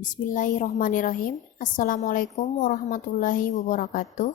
Bismillahirrahmanirrahim. Assalamualaikum warahmatullahi wabarakatuh.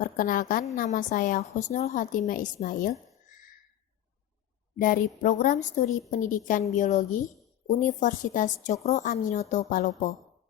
Perkenalkan, nama saya Husnul Hatimah Ismail dari Program Studi Pendidikan Biologi Universitas Cokro Aminoto Palopo.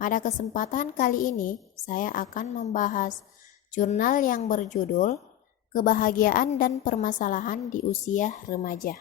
Pada kesempatan kali ini saya akan membahas jurnal yang berjudul Kebahagiaan dan Permasalahan di Usia Remaja.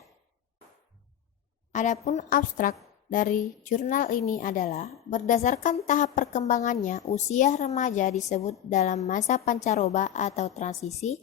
Adapun abstrak dari jurnal ini adalah berdasarkan tahap perkembangannya, usia remaja disebut dalam masa pancaroba atau transisi,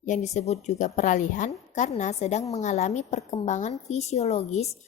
yang disebut juga peralihan karena sedang mengalami perkembangan fisiologis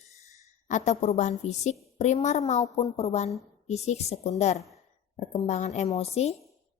atau perubahan fisik primer maupun perubahan fisik sekunder, perkembangan emosi,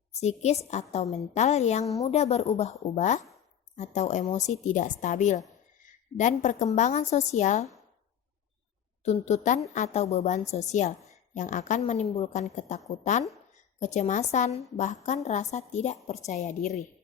psikis atau mental yang mudah berubah-ubah atau emosi tidak stabil, dan perkembangan sosial, tuntutan atau beban sosial yang akan menimbulkan ketakutan, kecemasan, bahkan rasa tidak percaya diri.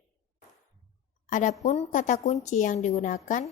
Adapun kata kunci yang digunakan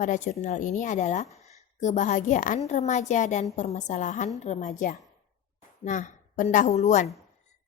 pada jurnal ini adalah kebahagiaan remaja dan permasalahan remaja. Pendahuluan.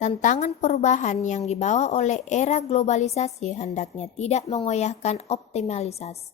Tantangan perubahan yang dibawa oleh era globalisasi hendaknya tidak mengoyahkan optimalisasi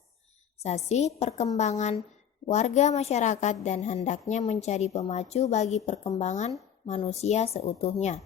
perkembangan warga masyarakat dan hendaknya menjadi pemacu bagi perkembangan manusia seutuhnya.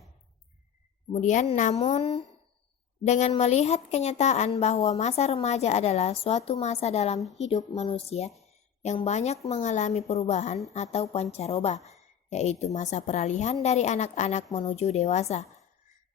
Kemudian, namun dengan melihat kenyataan bahwa masa remaja adalah suatu masa dalam hidup manusia yang banyak mengalami perubahan atau pancaroba, yaitu masa peralihan dari anak-anak menuju dewasa,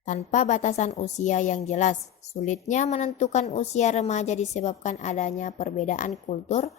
tanpa batasan usia yang jelas. Sulitnya menentukan usia remaja disebabkan adanya perbedaan kultur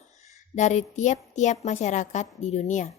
dari tiap-tiap masyarakat di dunia.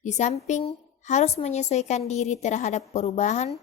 Di samping harus menyesuaikan diri terhadap perubahan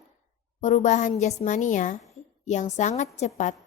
jasmania yang sangat cepat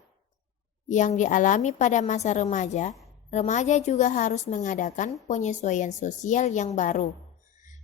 yang dialami pada masa remaja, remaja juga harus mengadakan penyesuaian sosial yang baru,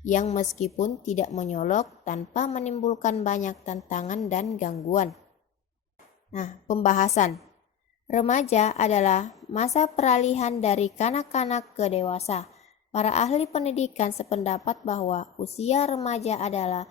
yang meskipun tidak menyolok tanpa menimbulkan banyak tantangan dan gangguan. Pembahasan. Remaja adalah masa peralihan dari kanak-kanak ke dewasa. Para ahli pendidikan sependapat bahwa usia remaja adalah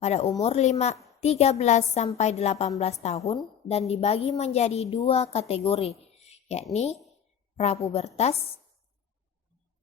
pada umur 13 sampai 18 tahun dan dibagi menjadi dua kategori, yakni prapubertas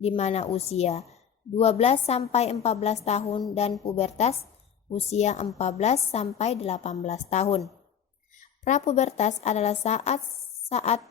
di mana usia 12 sampai 14 tahun dan pubertas usia 14 sampai 18 tahun. Prapubertas adalah saat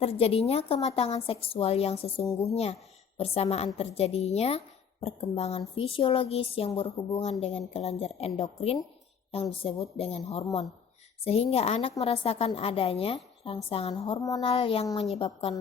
terjadinya kematangan seksual yang sesungguhnya, bersamaan terjadinya perkembangan fisiologis yang berhubungan dengan kelenjar endokrin yang disebut dengan hormon, sehingga anak merasakan adanya rangsangan hormonal yang menyebabkan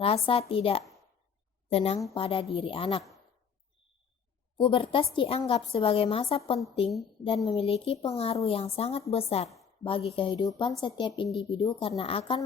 rasa tidak tenang pada diri anak. Pubertas dianggap sebagai masa penting dan memiliki pengaruh yang sangat besar bagi kehidupan setiap individu karena akan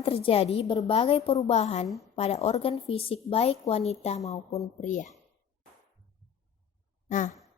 terjadi berbagai perubahan pada organ fisik baik wanita maupun pria.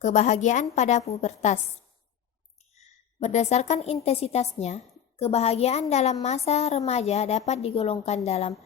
Kebahagiaan pada pubertas. Berdasarkan intensitasnya, kebahagiaan dalam masa remaja dapat digolongkan dalam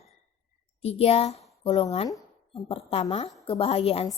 3 golongan. Yang pertama, kebahagiaan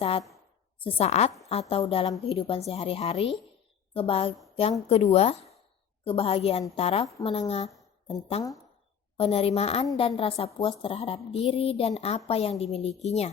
sesaat atau dalam kehidupan sehari-hari. Yang kedua, kebahagiaan taraf menengah tentang penerimaan dan rasa puas terhadap diri dan apa yang dimilikinya.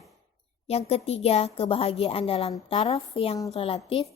Yang ketiga, kebahagiaan dalam taraf yang relatif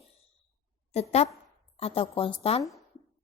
tetap atau konstan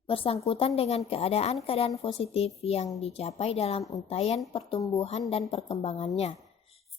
bersangkutan dengan keadaan-keadaan positif yang dicapai dalam untaian pertumbuhan dan perkembangannya,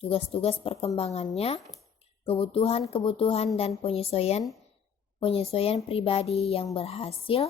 tugas-tugas perkembangannya, kebutuhan-kebutuhan dan penyesuaian pribadi yang berhasil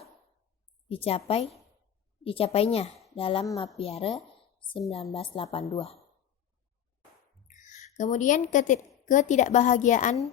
dicapainya dalam Mapiare 1982. Kemudian ketidakbahagiaan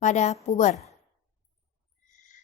pada puber.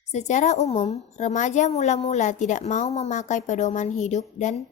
Secara umum, remaja mula-mula tidak mau memakai pedoman hidup dan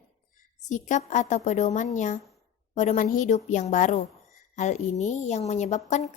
sikap atau pedoman hidup yang baru. Hal ini yang menyebabkan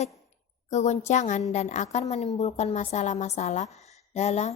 kegoncangan dan akan menimbulkan masalah-masalah dalam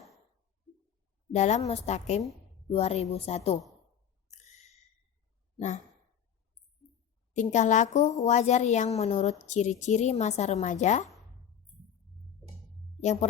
Mustaqim 2001. tingkah laku wajar yang menurut ciri-ciri masa remaja. Yang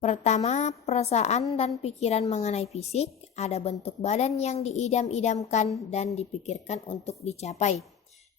pertama, perasaan dan pikiran mengenai fisik. Ada bentuk badan yang diidam-idamkan dan dipikirkan untuk dicapai.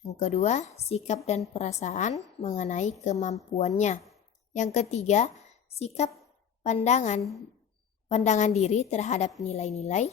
Yang kedua, sikap dan perasaan mengenai kemampuannya. Yang ketiga, sikap pandangan diri terhadap nilai-nilai.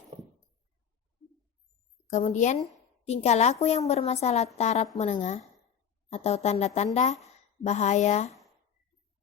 Kemudian, tingkah laku yang bermasalah taraf menengah atau tanda-tanda bahaya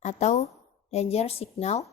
atau danger signal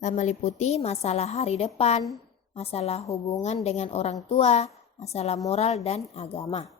meliputi masalah hari depan, masalah hubungan dengan orang tua, masalah moral dan agama.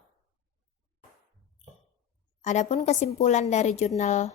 Adapun kesimpulan dari jurnal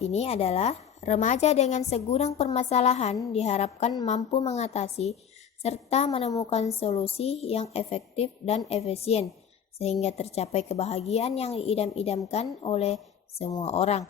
ini adalah remaja dengan segudang permasalahan diharapkan mampu mengatasi serta menemukan solusi yang efektif dan efisien sehingga tercapai kebahagiaan yang diidam-idamkan oleh semua orang.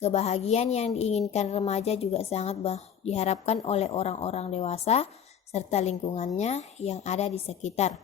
Kebahagiaan yang diinginkan remaja juga sangat diharapkan oleh orang-orang dewasa serta lingkungannya yang ada di sekitar.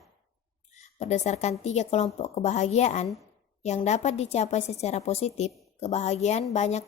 Berdasarkan 3 kelompok kebahagiaan yang dapat dicapai secara positif, kebahagiaan banyak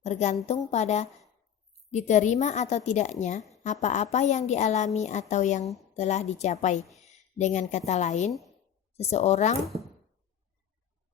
bergantung pada diterima atau tidaknya apa-apa yang dialami atau yang telah dicapai. Dengan kata lain, seseorang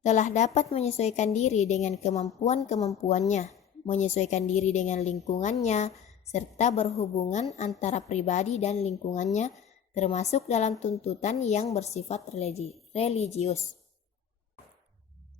telah dapat menyesuaikan diri dengan kemampuan-kemampuannya, menyesuaikan diri dengan lingkungannya, serta berhubungan antara pribadi dan lingkungannya, termasuk dalam tuntutan yang bersifat religius.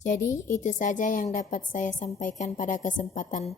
Jadi, itu saja yang dapat saya sampaikan pada kesempatan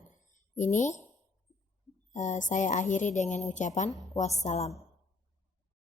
ini. Saya akhiri dengan ucapan wassalam.